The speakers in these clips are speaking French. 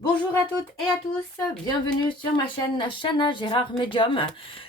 Bonjour à toutes et à tous, bienvenue sur ma chaîne Chana Gérard Medium.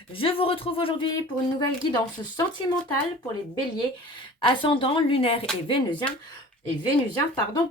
Je vous retrouve aujourd'hui pour une nouvelle guidance sentimentale pour les béliers, ascendant lunaire et vénusien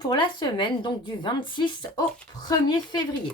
pour la semaine donc du 26 au 1er février.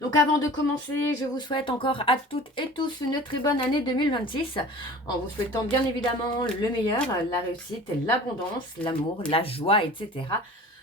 Donc avant de commencer, je vous souhaite encore à toutes et tous une très bonne année 2026, en vous souhaitant bien évidemment le meilleur, la réussite, l'abondance, l'amour, la joie, etc.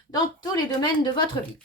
dans tous les domaines de votre vie.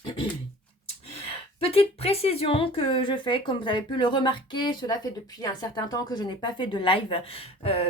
Petite précision que je fais, comme vous avez pu le remarquer, cela fait depuis un certain temps que je n'ai pas fait de live,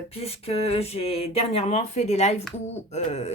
puisque j'ai dernièrement fait des lives où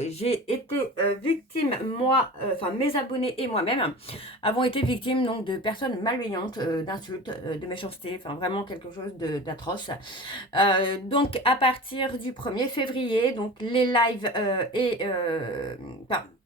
j'ai été victime, moi, enfin mes abonnés et moi-même, avons été victimes donc de personnes malveillantes, d'insultes, de méchanceté, enfin vraiment quelque chose d'atroce. Donc à partir du 1er février, donc les lives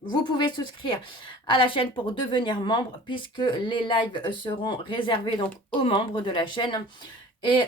vous pouvez souscrire à la chaîne pour devenir membre, puisque les lives seront réservés donc aux membres de la chaîne et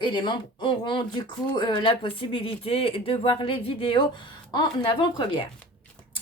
les membres auront du coup la possibilité de voir les vidéos en avant-première.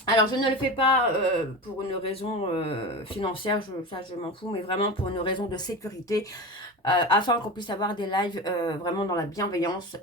Alors, je ne le fais pas pour une raison financière, ça je m'en fous, mais vraiment pour une raison de sécurité, afin qu'on puisse avoir des lives vraiment dans la bienveillance,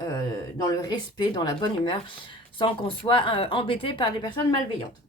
dans le respect, dans la bonne humeur, sans qu'on soit embêté par des personnes malveillantes.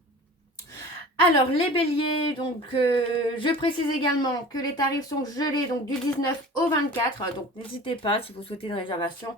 Alors, les béliers, donc je précise également que les tarifs sont gelés donc du 19 au 24, donc n'hésitez pas si vous souhaitez une réservation,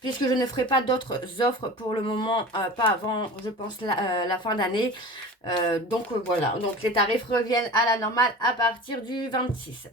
puisque je ne ferai pas d'autres offres pour le moment, pas avant, je pense, la fin d'année. Voilà, donc les tarifs reviennent à la normale à partir du 26.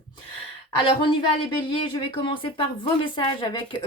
Alors, on y va les béliers, je vais commencer par vos messages avec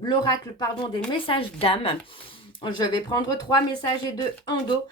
l'oracle des messages d'âme. Je vais prendre 3 messages et 2 en dos.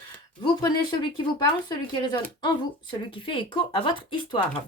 Vous prenez celui qui vous parle, celui qui résonne en vous, celui qui fait écho à votre histoire.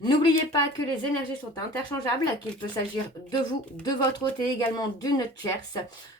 N'oubliez pas que les énergies sont interchangeables, qu'il peut s'agir de vous, de votre hôte et également d'une tierce.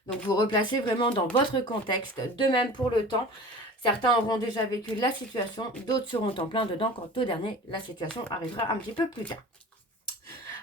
Donc vous replacez vraiment dans votre contexte. De même pour le temps. Certains auront déjà vécu la situation, d'autres seront en plein dedans quant au dernier. La situation arrivera un petit peu plus tard.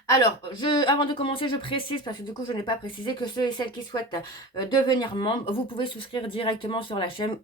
Alors, avant de commencer, je précise, parce que du coup, je n'ai pas précisé, que ceux et celles qui souhaitent devenir membres, vous pouvez souscrire directement sur la chaîne,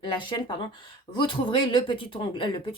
vous trouverez le petit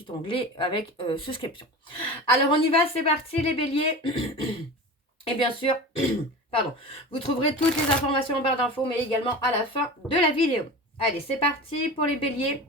onglet avec souscription. Alors, on y va, c'est parti les béliers. Et bien sûr, vous trouverez toutes les informations en barre d'infos, mais également à la fin de la vidéo. Allez, c'est parti pour les béliers.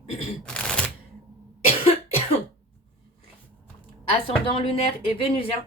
Ascendant lunaire et vénusien.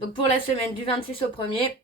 Donc pour la semaine du 26 au 1er,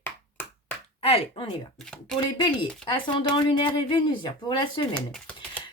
allez, on y va. Pour les béliers, ascendant lunaire et vénusien, pour la semaine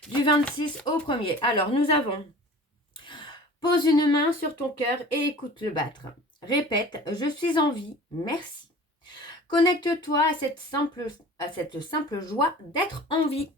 du 26 au 1er. Alors nous avons, pose une main sur ton cœur et écoute le battre. Répète, je suis en vie, merci. Connecte-toi à cette simple joie d'être en vie.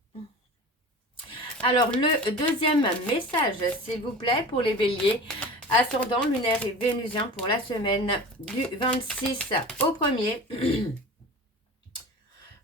Alors le deuxième message, s'il vous plaît, pour les béliers, ascendant lunaire et vénusien pour la semaine du 26 au 1er.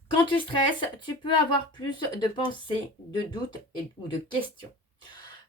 Quand tu stresses, tu peux avoir plus de pensées, de doutes ou de questions.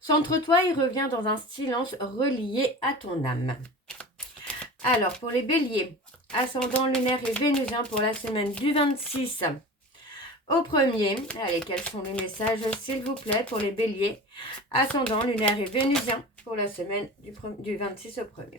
Centre-toi et reviens dans un silence relié à ton âme. Alors, pour les béliers, ascendant lunaire et vénusien pour la semaine du 26 au 1er. Allez, quels sont les messages, s'il vous plaît, pour les béliers, ascendant lunaire et vénusien pour la semaine du 26 au 1er.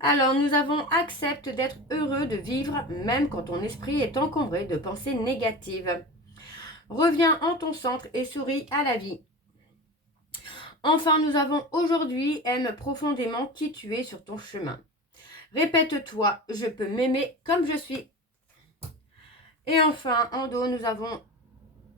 Alors, nous avons accepte d'être heureux de vivre, même quand ton esprit est encombré de pensées négatives. Reviens en ton centre et souris à la vie. Enfin, nous avons aujourd'hui, aime profondément qui tu es sur ton chemin. Répète-toi, je peux m'aimer comme je suis. Et enfin, en dos, nous avons,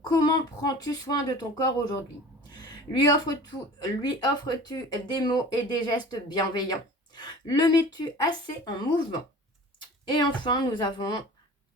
comment prends-tu soin de ton corps aujourd'hui? Lui offres-tu des mots et des gestes bienveillants? Le mets-tu assez en mouvement? Et enfin, nous avons,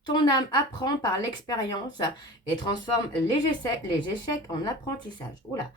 ton âme apprend par l'expérience et transforme les échecs en apprentissage. Oula.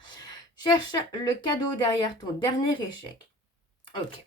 Cherche le cadeau derrière ton dernier échec. Ok.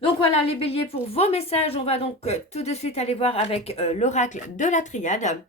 Donc voilà les béliers pour vos messages. On va donc tout de suite aller voir avec l'oracle de la triade.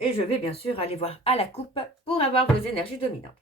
Et je vais bien sûr aller voir à la coupe pour avoir vos énergies dominantes.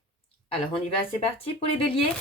Alors on y va, c'est parti pour les béliers.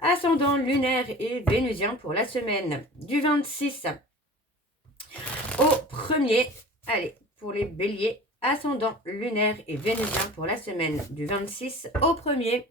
Ascendant lunaire et vénusien pour la semaine du 26 au 1er. Allez, pour les béliers, ascendant lunaire et vénusien pour la semaine du 26 au 1er.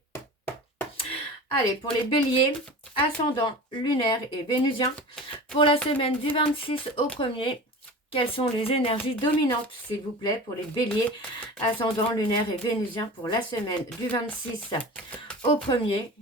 Allez, pour les béliers, ascendant, lunaire et vénusien, pour la semaine du 26 au 1er, quelles sont les énergies dominantes, s'il vous plaît, pour les béliers, ascendant, lunaire et vénusien, pour la semaine du 26 au 1er.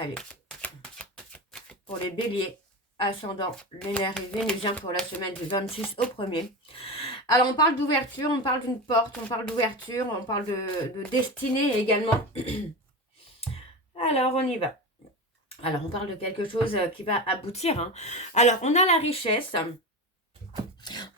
Allez, pour les béliers, ascendant, lunaire et vénusien, pour la semaine du 26 au 1er. Alors, on parle d'ouverture, on parle d'une porte, on parle d'ouverture, on parle de destinée également. Alors, on y va. Alors, on parle de quelque chose qui va aboutir. Hein. Alors, on a la richesse.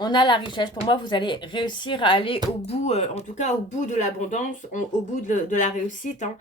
On a la richesse. Pour moi, vous allez réussir à aller au bout, en tout cas au bout de l'abondance, au bout de la réussite. Hein.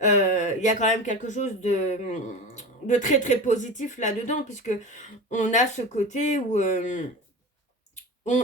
Il y a quand même quelque chose de très, très positif là-dedans, puisque on a ce côté où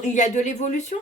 il y a de l'évolution.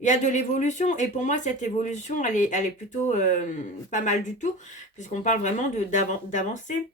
Il y a de l'évolution et pour moi cette évolution elle est plutôt pas mal du tout puisqu'on parle vraiment d'avancer,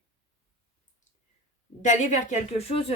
d'aller vers quelque chose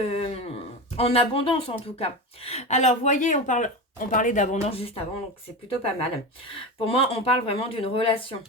en abondance en tout cas. Alors vous voyez on parlait d'abondance juste avant donc c'est plutôt pas mal. Pour moi on parle vraiment d'une relation.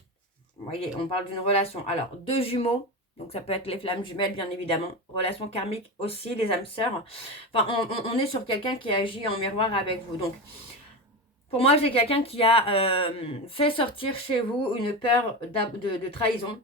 Vous voyez on parle d'une relation. Alors deux jumeaux. Donc ça peut être les flammes jumelles bien évidemment. Relation karmique aussi, les âmes sœurs. Enfin on est sur quelqu'un qui agit en miroir avec vous. Donc pour moi, j'ai quelqu'un qui a fait sortir chez vous une peur de trahison.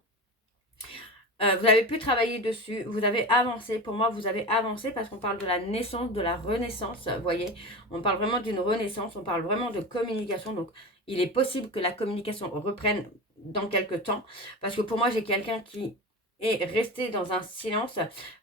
Vous avez pu travailler dessus, vous avez avancé. Pour moi, vous avez avancé parce qu'on parle de la naissance, de la renaissance. Vous voyez, on parle vraiment d'une renaissance, on parle vraiment de communication. Donc, il est possible que la communication reprenne dans quelques temps. Parce que pour moi, j'ai quelqu'un qui est resté dans un silence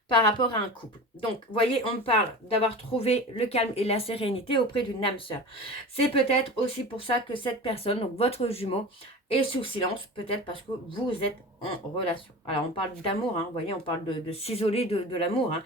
par rapport à un couple. Donc, vous voyez, on parle d'avoir trouvé le calme et la sérénité auprès d'une âme sœur. C'est peut-être aussi pour ça que cette personne, donc votre jumeau, est sous silence, peut-être parce que vous êtes en relation. Alors, on parle d'amour, hein, vous voyez, on parle de s'isoler de l'amour. Hein.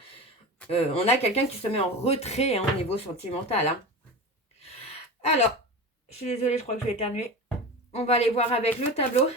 On a quelqu'un qui se met en retrait hein, au niveau sentimental. Hein. Alors, je suis désolée, je crois que je vais éternuer. On va aller voir avec le tableau.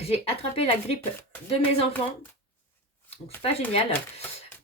J'ai attrapé la grippe de mes enfants. Donc, c'est pas génial.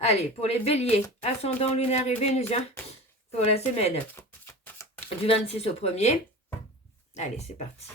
Allez, pour les béliers, ascendant lunaire et vénusien, pour la semaine du 26 au 1er. Allez, c'est parti.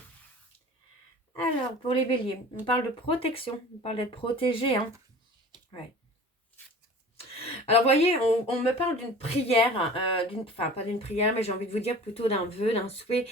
Alors, pour les béliers, on parle de protection. On parle d'être protégé. Hein. Ouais. Alors, vous voyez, on me parle d'une prière, enfin, pas d'une prière, mais j'ai envie de vous dire plutôt d'un vœu, d'un souhait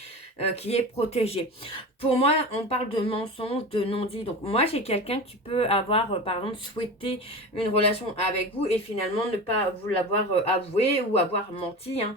qui est protégé. Pour moi, on parle de mensonge, de non-dit. Donc, moi, j'ai quelqu'un qui peut avoir, par exemple, souhaité une relation avec vous et finalement ne pas vous l'avoir avoué ou avoir menti hein,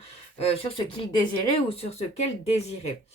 sur ce qu'il désirait ou sur ce qu'elle désirait.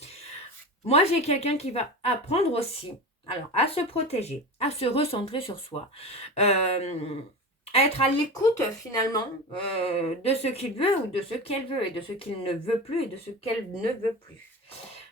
Moi, j'ai quelqu'un qui va apprendre aussi alors, à se protéger, à se recentrer sur soi. À être à l'écoute finalement de ce qu'il veut ou de ce qu'elle veut et de ce qu'il ne veut plus et de ce qu'elle ne veut plus.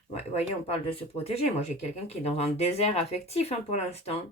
Ouais, vous voyez, on parle de se protéger. Moi, j'ai quelqu'un qui est dans un désert affectif hein, pour l'instant.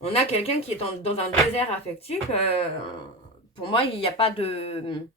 On a quelqu'un qui est dans un désert affectif. Pour moi, il n'y a pas de...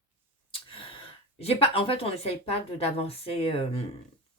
En fait, on n'essaye pas d'avancer...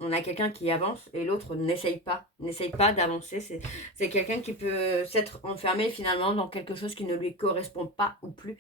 on a quelqu'un qui avance et l'autre n'essaye pas d'avancer. C'est quelqu'un qui peut s'être enfermé finalement dans quelque chose qui ne lui correspond pas ou plus.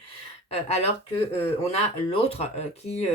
Alors que on a l'autre qui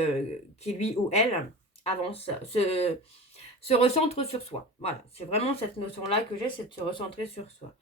lui ou elle avance, se recentre sur soi. Voilà, c'est vraiment cette notion-là que j'ai, c'est de se recentrer sur soi.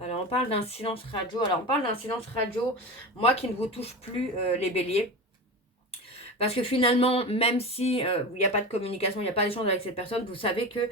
Alors on parle d'un silence radio. Alors on parle d'un silence radio, moi qui ne vous touche plus les béliers. Parce que finalement, même si il n'y a pas de communication, il n'y a pas d'échange avec cette personne, vous savez que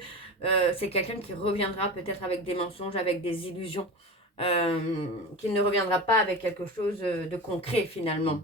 c'est quelqu'un qui reviendra peut-être avec des mensonges, avec des illusions, qui ne reviendra pas avec quelque chose de concret finalement.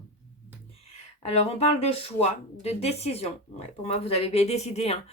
Alors, on parle de choix, de décision. Ouais, pour moi, vous avez bien décidé. Hein.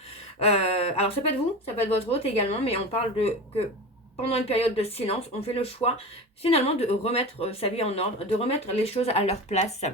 Alors, ça peut être vous, ça peut être votre hôte également, mais on parle de que pendant une période de silence, on fait le choix finalement de remettre sa vie en ordre, de remettre les choses à leur place.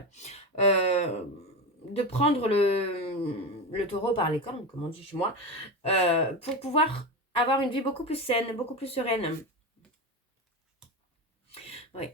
De prendre le taureau par les cornes, comme on dit chez moi, pour pouvoir avoir une vie beaucoup plus saine, beaucoup plus sereine. Oui.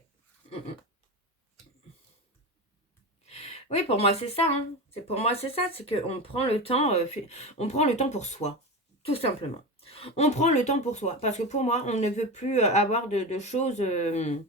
Oui, pour moi, c'est ça. Hein. Pour moi, c'est ça. C'est qu'on prend le temps, on prend le temps pour soi, tout simplement. On prend le temps pour soi. Parce que pour moi, on ne veut plus avoir de choses... ouais,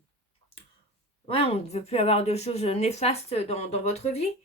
on ne veut plus avoir de choses néfastes dans votre vie.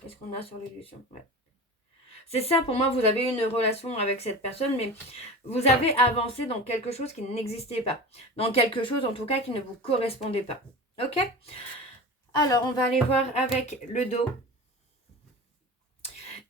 Qu'est-ce qu'on a sur l'illusion ouais. C'est ça, pour moi, vous avez une relation avec cette personne, mais vous avez avancé dans quelque chose qui n'existait pas. Dans quelque chose, en tout cas, qui ne vous correspondait pas. Ok? Alors, on va aller voir avec le dos.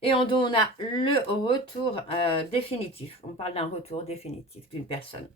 Et en dos, on a le retour définitif. On parle d'un retour définitif d'une personne.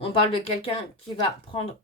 On parle de quelqu'un qui va prendre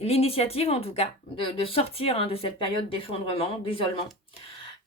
l'initiative, en tout cas, de sortir de cette période d'effondrement, d'isolement.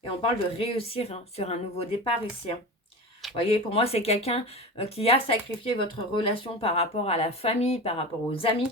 Et on parle de réussir sur un nouveau départ ici. Vous voyez, pour moi, c'est quelqu'un qui a sacrifié votre relation par rapport à la famille, par rapport aux amis.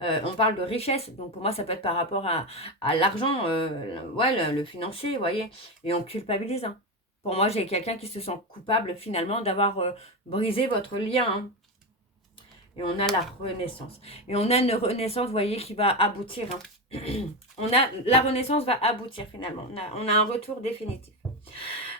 On parle de richesse, donc pour moi, ça peut être par rapport à l'argent, ouais, le financier, vous voyez. Et on culpabilise. Pour moi, j'ai quelqu'un qui se sent coupable finalement d'avoir brisé votre lien. Et on a la renaissance. Et on a une renaissance, vous voyez, qui va aboutir. La renaissance va aboutir finalement. On a un retour définitif.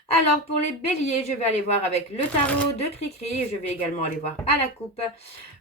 Alors, pour les béliers, je vais aller voir avec le tarot de Cricri. Et je vais également aller voir à la coupe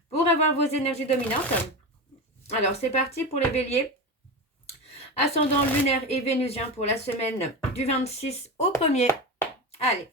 pour avoir vos énergies dominantes. Alors, c'est parti pour les béliers. Ascendant lunaire et vénusien pour la semaine du 26 au 1er. Allez.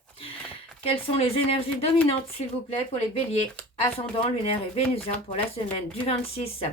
Quelles sont les énergies dominantes, s'il vous plaît, pour les béliers, ascendant, lunaire et vénusien pour la semaine du 26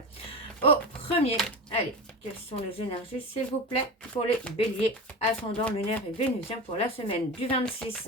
au 1er. Allez, quelles sont les énergies, s'il vous plaît, pour les béliers, ascendant, lunaire et vénusien pour la semaine du 26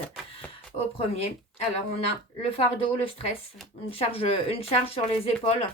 au 1er. Alors, on a le fardeau, le stress, une charge sur les épaules,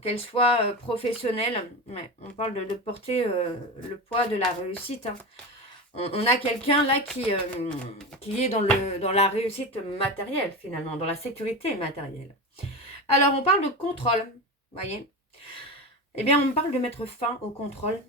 qu'elle soit professionnelle. Ouais, on parle de porter le poids de la réussite. On a quelqu'un là qui est dans la réussite matérielle finalement, dans la sécurité matérielle. Alors on parle de contrôle, vous voyez. Eh bien on parle de mettre fin au contrôle.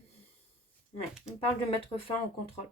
Ouais, on parle de mettre fin au contrôle.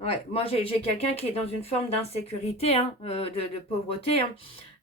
Ouais, moi j'ai quelqu'un qui est dans une forme d'insécurité, de pauvreté.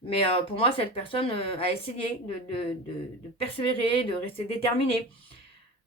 Mais pour moi cette personne a essayé de persévérer, de rester déterminée.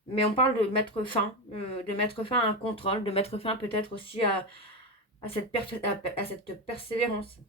Mais on parle de mettre fin à un contrôle, de mettre fin peut-être aussi à cette persévérance.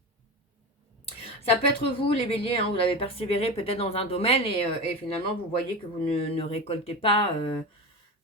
Ça peut être vous, les béliers, vous avez persévéré peut-être dans un domaine et finalement vous voyez que vous ne récoltez pas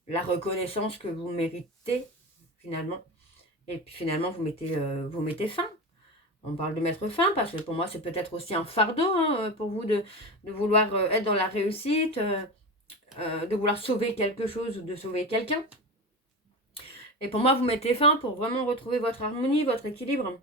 la reconnaissance que vous méritez, finalement. Et puis finalement, vous mettez fin. On parle de mettre fin parce que pour moi, c'est peut-être aussi un fardeau pour vous de vouloir être dans la réussite, de vouloir sauver quelque chose ou de sauver quelqu'un. Et pour moi, vous mettez fin pour vraiment retrouver votre harmonie, votre équilibre.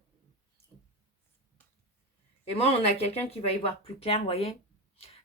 Et moi, on a quelqu'un qui va y voir plus clair, vous voyez.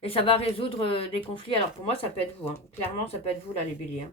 Et ça va résoudre des conflits. Alors pour moi, ça peut être vous. Clairement, ça peut être vous, là, les béliers.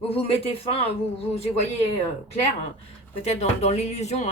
Vous mettez fin, vous y voyez clair. Peut-être dans l'illusion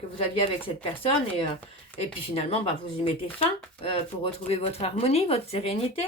que vous aviez avec cette personne. Et puis finalement, vous y mettez fin pour retrouver votre harmonie, votre sérénité.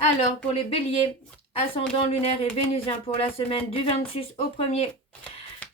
Alors, pour les béliers, ascendant lunaire et vénusien pour la semaine du 26 au 1er.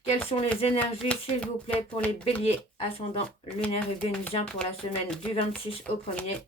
Quelles sont les énergies, s'il vous plaît, pour les béliers, ascendant lunaire et vénusien pour la semaine du 26 au 1er.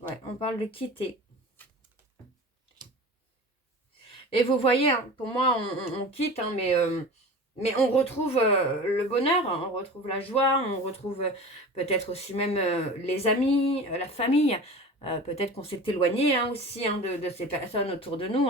Ouais, on parle de quitter. Et vous voyez, pour moi, on quitte, mais on retrouve le bonheur, on retrouve la joie, on retrouve peut-être aussi même les amis, la famille. Peut-être qu'on s'est éloigné aussi de ces personnes autour de nous.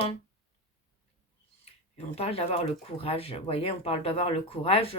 Et on parle d'avoir le courage, vous voyez, on parle d'avoir le courage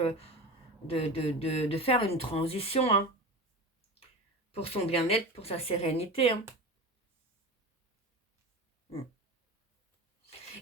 de faire une transition pour son bien-être, pour sa sérénité.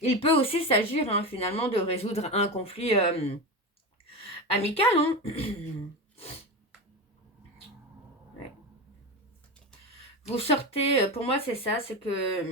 Il peut aussi s'agir finalement de résoudre un conflit amical. Ouais. Vous sortez, pour moi c'est ça, c'est que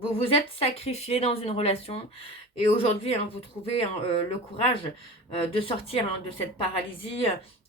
vous vous êtes sacrifié dans une relation et aujourd'hui vous trouvez le courage de sortir de cette paralysie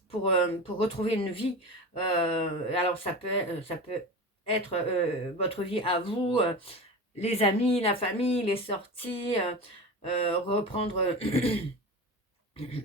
pour retrouver une vie. Alors ça peut être votre vie à vous, les amis, la famille, les sorties, reprendre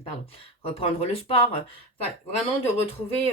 pardon, reprendre le sport, enfin vraiment de retrouver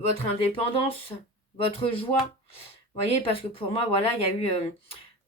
votre indépendance, votre joie. Vous voyez, parce que pour moi, voilà, il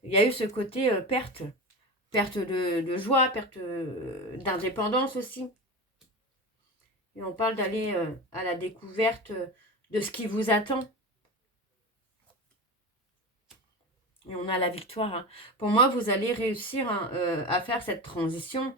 y a eu ce côté perte de joie, perte d'indépendance aussi. Et on parle d'aller à la découverte de ce qui vous attend. Et on a la victoire. Hein. Pour moi, vous allez réussir hein, à faire cette transition,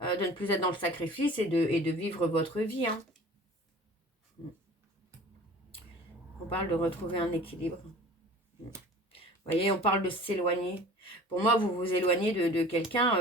de ne plus être dans le sacrifice et de vivre votre vie. Hein. On parle de retrouver un équilibre. Vous voyez, on parle de s'éloigner. Pour moi, vous vous éloignez de quelqu'un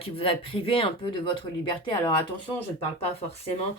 qui vous a privé un peu de votre liberté. Alors attention, je ne parle pas forcément,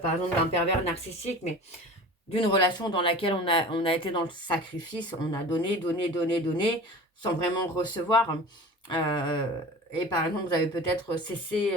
par exemple, d'un pervers narcissique, mais d'une relation dans laquelle on a été dans le sacrifice, on a donné, donné, donné, donné, sans vraiment recevoir. Et par exemple, vous avez peut-être cessé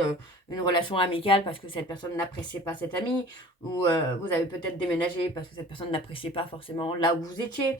une relation amicale parce que cette personne n'appréciait pas cet ami, ou vous avez peut-être déménagé parce que cette personne n'appréciait pas forcément là où vous étiez.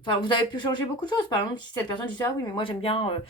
Enfin, vous avez pu changer beaucoup de choses. Par exemple, si cette personne dit ah oui, mais moi j'aime bien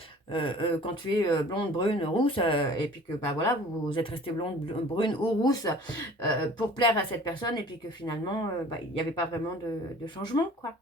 quand tu es blonde, brune, rousse, et puis que bah voilà, vous êtes resté blonde, brune ou rousse pour plaire à cette personne, et puis que finalement, il n'y avait pas vraiment de changement, quoi.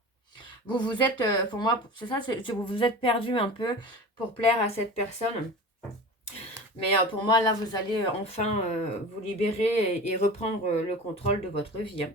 Vous vous êtes, pour moi, c'est ça, vous vous êtes perdu un peu pour plaire à cette personne. Mais pour moi, là, vous allez enfin vous libérer et reprendre le contrôle de votre vie. Hein.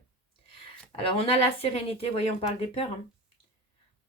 Alors, on a la sérénité, vous voyez, on parle des peurs. Hein.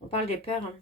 On parle des peurs. Hein.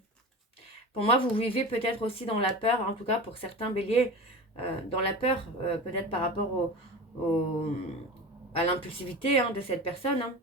Pour moi, vous vivez peut-être aussi dans la peur, en tout cas pour certains béliers, dans la peur, peut-être par rapport à l'impulsivité hein, de cette personne. Hein.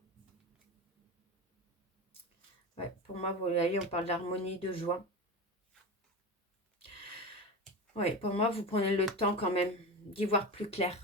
Ouais, pour moi, vous voyez, on parle d'harmonie, de joie. Oui, pour moi, vous prenez le temps quand même d'y voir plus clair.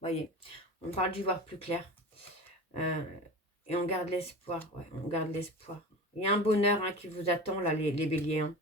Voyez, on parle d'y voir plus clair. Et on garde l'espoir. Ouais, on garde l'espoir. Il y a un bonheur hein, qui vous attend, là, les béliers. Hein.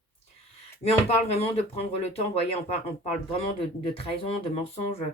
Mais on parle vraiment de prendre le temps. Vous voyez, on parle vraiment de trahison, de mensonge.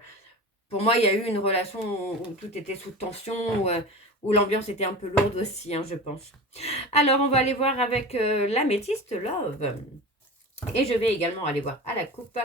Pour moi, il y a eu une relation où tout était sous tension, où l'ambiance était un peu lourde aussi, hein, je pense. Alors, on va aller voir avec l'améthyste Love. Et je vais également aller voir à la coupe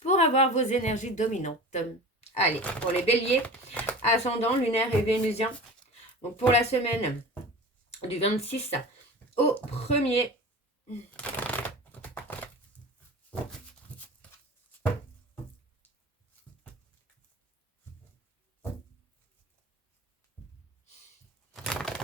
pour avoir vos énergies dominantes. Allez, pour les béliers, ascendant, lunaire et vénusien. Donc, pour la semaine du 26 au 1er.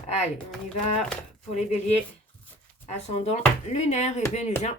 Allez, on y va pour les béliers, ascendant, lunaire et vénusien.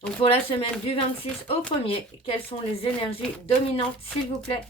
Donc pour la semaine du 26 au 1er, quelles sont les énergies dominantes, s'il vous plaît,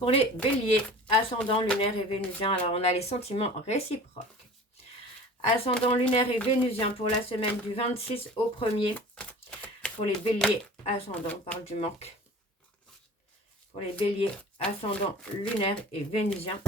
pour les béliers, ascendant, lunaire et vénusien. Alors on a les sentiments réciproques. Ascendant, lunaire et vénusien pour la semaine du 26 au 1er. Pour les béliers, ascendant, on parle du manque. Pour les béliers, ascendant, lunaire et vénusien.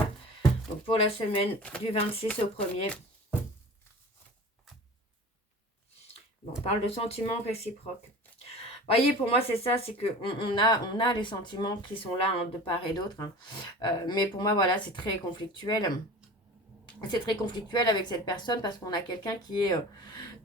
Donc pour la semaine du 26 au 1er. Bon, on parle de sentiments réciproques. Voyez, pour moi, c'est ça, c'est qu'on a les sentiments qui sont là, hein, de part et d'autre. Hein. Mais pour moi, voilà, c'est très conflictuel. C'est très conflictuel avec cette personne parce qu'on a quelqu'un qui est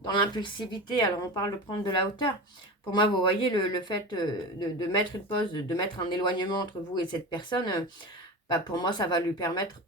dans l'impulsivité. Alors, on parle de prendre de la hauteur. Pour moi, vous voyez, le fait de mettre une pause, de mettre un éloignement entre vous et cette personne, pour moi, ça va lui permettre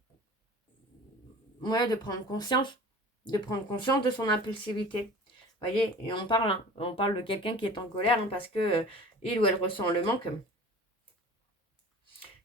de prendre conscience de son impulsivité. Voyez, et on parle de quelqu'un qui est en colère hein, parce que il ou elle ressent le manque.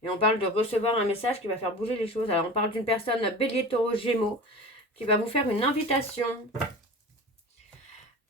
Et on parle de recevoir un message qui va faire bouger les choses. Alors on parle d'une personne bélier, taureau, gémeaux qui va vous faire une invitation.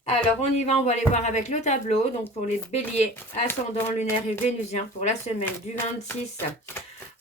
Alors on y va, on va aller voir avec le tableau. Donc pour les béliers, ascendant, lunaire et vénusien pour la semaine du 26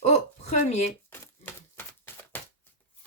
au 1er.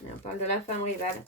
Et on parle de la femme rivale.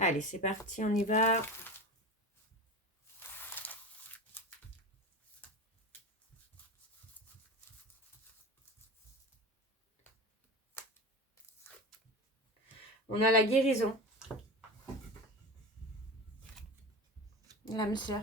Allez, c'est parti, on y va. On a la guérison. L'âme sœur.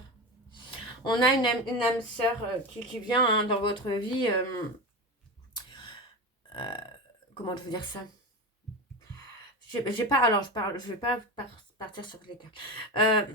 On a une âme sœur qui vient hein, dans votre vie. Comment je veux dire ça? J'ai pas, alors je vais pas partir sur les cas.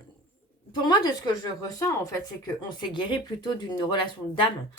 Pour moi, de ce que je ressens, en fait, c'est qu'on s'est guéri plutôt d'une relation d'âme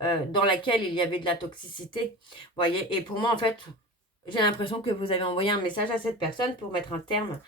dans laquelle il y avait de la toxicité. Vous voyez, et pour moi, en fait, j'ai l'impression que vous avez envoyé un message à cette personne pour mettre un terme.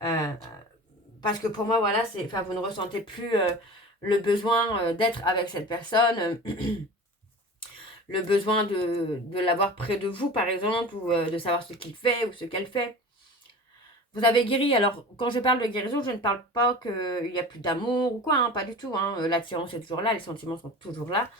Parce que pour moi, voilà, vous ne ressentez plus le besoin d'être avec cette personne. le besoin de l'avoir près de vous, par exemple, ou de savoir ce qu'il fait ou ce qu'elle fait. Vous avez guéri. Alors, quand je parle de guérison, je ne parle pas qu'il n'y a plus d'amour ou quoi, hein, pas du tout. Hein. L'attirance est toujours là, les sentiments sont toujours là.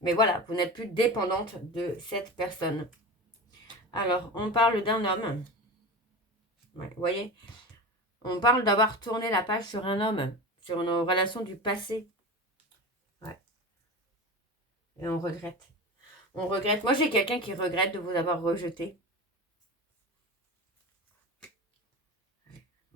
Mais voilà, vous n'êtes plus dépendante de cette personne. Alors, on parle d'un homme. Ouais, vous voyez, on parle d'avoir tourné la page sur un homme, sur nos relations du passé. Ouais. Et on regrette. On regrette. Moi, j'ai quelqu'un qui regrette de vous avoir rejeté.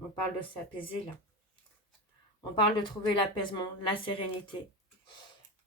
On parle de s'apaiser, là. On parle de trouver l'apaisement, la sérénité.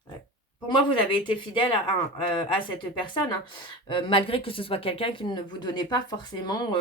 Ouais. Pour moi, vous avez été fidèle à cette personne, hein, malgré que ce soit quelqu'un qui ne vous donnait pas forcément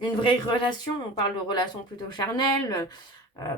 une vraie relation. On parle de relation plutôt charnelle.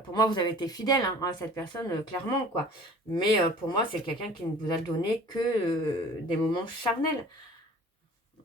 Pour moi, vous avez été fidèle, hein, à cette personne, clairement, quoi. Mais pour moi, c'est quelqu'un qui ne vous a donné que des moments charnels.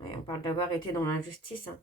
Et on parle d'avoir été dans l'injustice, hein.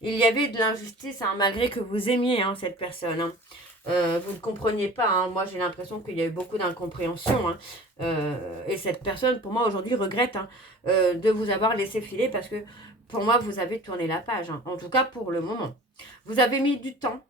Il y avait de l'injustice, hein, malgré que vous aimiez, hein, cette personne, hein. Vous ne compreniez pas, hein. Moi, j'ai l'impression qu'il y a eu beaucoup d'incompréhension, hein. Et cette personne, pour moi, aujourd'hui, regrette, hein, de vous avoir laissé filer parce que, pour moi, vous avez tourné la page, hein. En tout cas, pour le moment. Vous avez mis du temps.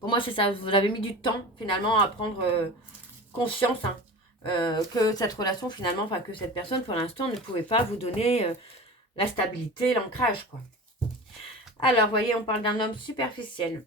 Pour moi, c'est ça. Vous avez mis du temps, finalement, à prendre conscience, hein, que cette relation, finalement, enfin, que cette personne, pour l'instant, ne pouvait pas vous donner la stabilité, l'ancrage, quoi. Alors, vous voyez, on parle d'un homme superficiel.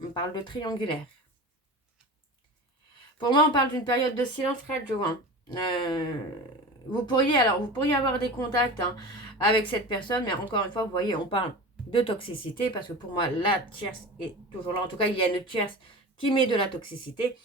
On parle de triangulaire. Pour moi, on parle d'une période de silence radio, hein. Vous pourriez avoir des contacts, hein, avec cette personne, mais encore une fois, vous voyez, on parle de toxicité, parce que pour moi, la tierce est toujours là. En tout cas, il y a une tierce qui met de la toxicité.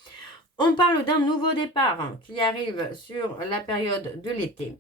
On parle d'un nouveau départ, hein, qui arrive sur la période de l'été,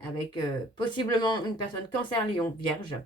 avec possiblement une personne cancer, lion, vierge.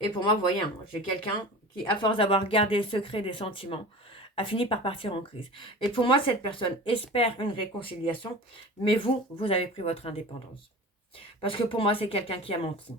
Et pour moi, vous voyez, hein, j'ai quelqu'un qui, à force d'avoir gardé le secret des sentiments, a fini par partir en crise. Et pour moi, cette personne espère une réconciliation, mais vous avez pris votre indépendance. Parce que pour moi, c'est quelqu'un qui a menti.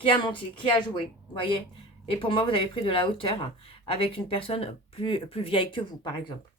Qui a menti, qui a joué, vous voyez. Et pour moi, vous avez pris de la hauteur avec une personne plus vieille que vous, par exemple.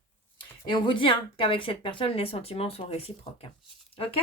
Et on vous dit, hein, qu'avec cette personne, les sentiments sont réciproques, hein. Ok ?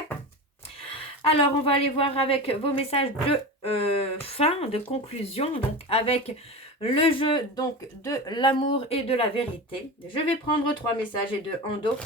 Alors, on va aller voir avec vos messages de fin, de conclusion, donc avec le jeu donc de l'amour et de la vérité. Je vais prendre 3 messages et 2 en dos.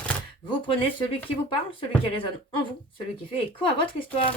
Vous prenez celui qui vous parle, celui qui résonne en vous, celui qui fait écho à votre histoire.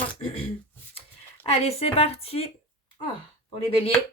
Allez, c'est parti. Oh, pour les béliers.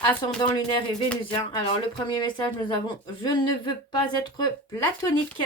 Ascendant lunaire et vénusien. Alors, le premier message, nous avons « Je ne veux pas être platonique ».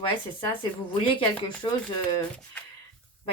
Ouais, c'est ça, c'est vous vouliez quelque chose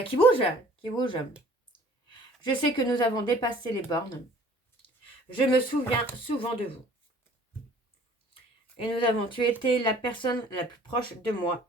qui bouge, qui bouge. Je sais que nous avons dépassé les bornes. Je me souviens souvent de vous. Et nous avons, tu étais la personne la plus proche de moi.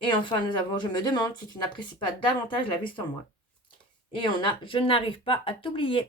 Et enfin, nous avons, je me demande si tu n'apprécies pas davantage la vie sans moi. Et on a, je n'arrive pas à t'oublier.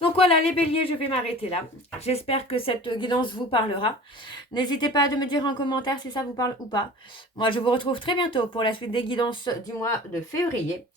Donc voilà, les béliers, je vais m'arrêter là. J'espère que cette guidance vous parlera. N'hésitez pas à me dire en commentaire si ça vous parle ou pas. Moi, je vous retrouve très bientôt pour la suite des guidances du mois de février.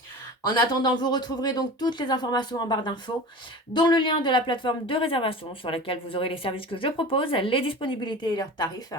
En attendant, vous retrouverez donc toutes les informations en barre d'infos, dont le lien de la plateforme de réservation sur laquelle vous aurez les services que je propose, les disponibilités et leurs tarifs.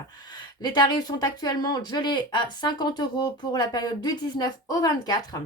Les tarifs sont actuellement gelés à 50 € pour la période du 19 au 24.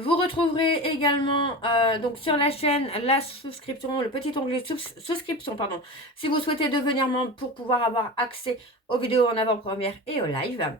Vous retrouverez également donc sur la chaîne la souscription, le petit onglet souscription, pardon, si vous souhaitez devenir membre pour pouvoir avoir accès aux vidéos en avant-première et aux live.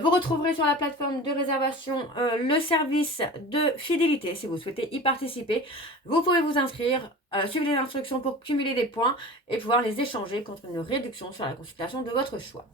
Vous retrouverez sur la plateforme de réservation le service de fidélité si vous souhaitez y participer. Vous pouvez vous inscrire, suivre les instructions pour cumuler des points et pouvoir les échanger contre une réduction sur la consultation de votre choix.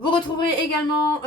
Vous retrouverez également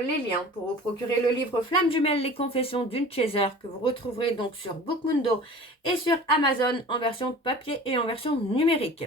les liens pour vous procurer le livre Flamme jumelle, les confessions d'une chaser que vous retrouverez donc sur Bookmundo et sur Amazon en version papier et en version numérique.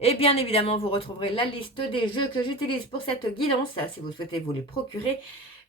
Et bien évidemment, vous retrouverez la liste des jeux que j'utilise pour cette guidance. Si vous souhaitez vous les procurer,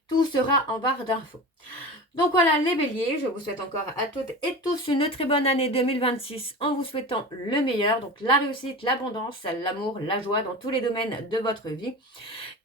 tout sera en barre d'infos. Donc voilà les béliers, je vous souhaite encore à toutes et tous une très bonne année 2026 en vous souhaitant le meilleur, donc la réussite, l'abondance, l'amour, la joie dans tous les domaines de votre vie.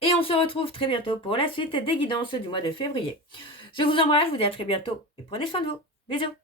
Et on se retrouve très bientôt pour la suite des guidances du mois de février. Je vous embrasse, je vous dis à très bientôt et prenez soin de vous. Bisous.